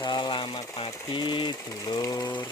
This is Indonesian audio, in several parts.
Selamat pagi dulur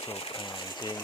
Jogang anjing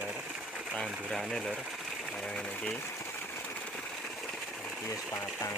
lur, tandurane lur kaya ngene iki. Iki wis 45-an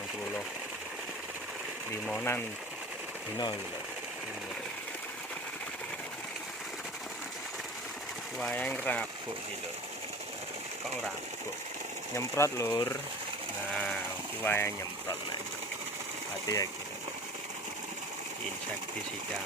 dina iki lur. Wayang rabuk iki lur. Kok rabuk? Nyemprot lur. Nah, iki wayang nyemprot nah. Hati-hati. Insektisida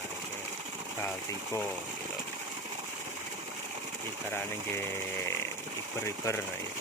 Baltiko gitu. Ibarane nggih iber-iber iki.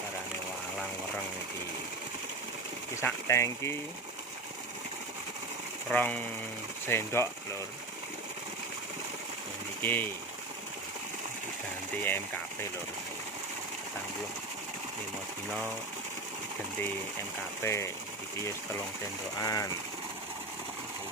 Barane walang wereng iki. Iki sak tangki 2 sendok lur. Niki diganti MKP lur. 45 dina ganti MKP. Iki wis 3 sendokan.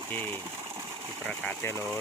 Iki diperekate lur.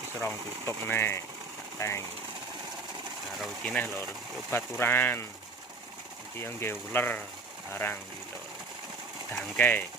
Wis 2 tutup meneh teng. Karo iki neh lur, obat uran. Iki yang nggih uler barang iki lur. Dangke.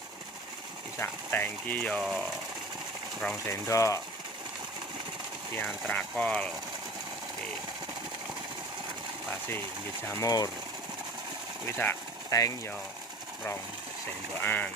Iki sak tangki ya 2 sendok. Iki antrakol. Iki pasti nggih jamur. Kuwi sak teng ya 2 sendokan.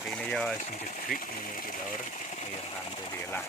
Ini ya sing jedrik ini iki lur. Ya alhamdulillah.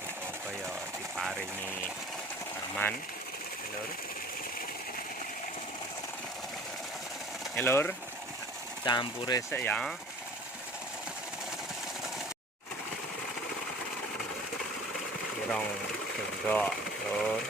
Semoga ya diparingi aman lur. Lur, campure sik ya. Rong sendok lur.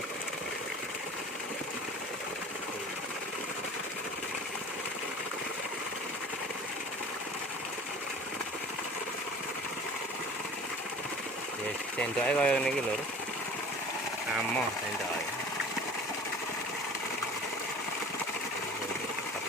Yes, sendoke kaya ngene iki lur. Amoh sendoke.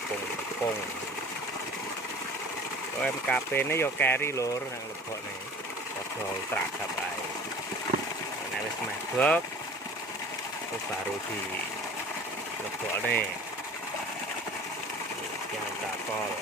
Tepung. MKP ini ya carry lur nang lebokne. Padha tragap ae. Nek wis mebok baru di lebokne. Yang takol.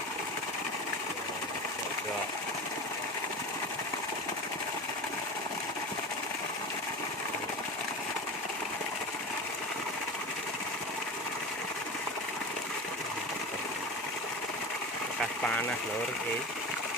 Bekas panas lur iki.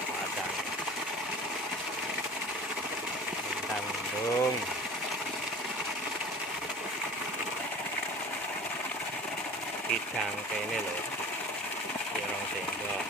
Padang. Tandung. Kidang kene lur. Ya 2 sendok.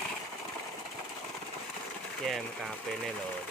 Iki MKP ne lur.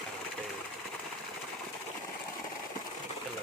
MKP. 3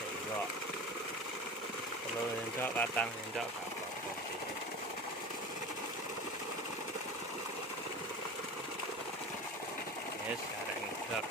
sendok. 3 sendok, 4 sendok apa. Yes, arek ngedok.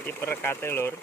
Iki perekate lur.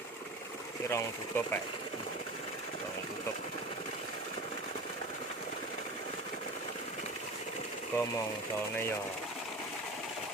Iki 2 tutup ae. 2 tutup. Kok mongsone ya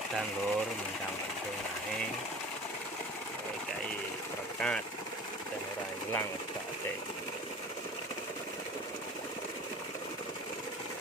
dan lur mendang-mendung ae. Iki perekat dan ora ilang edake.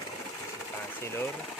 Antisipasi lur.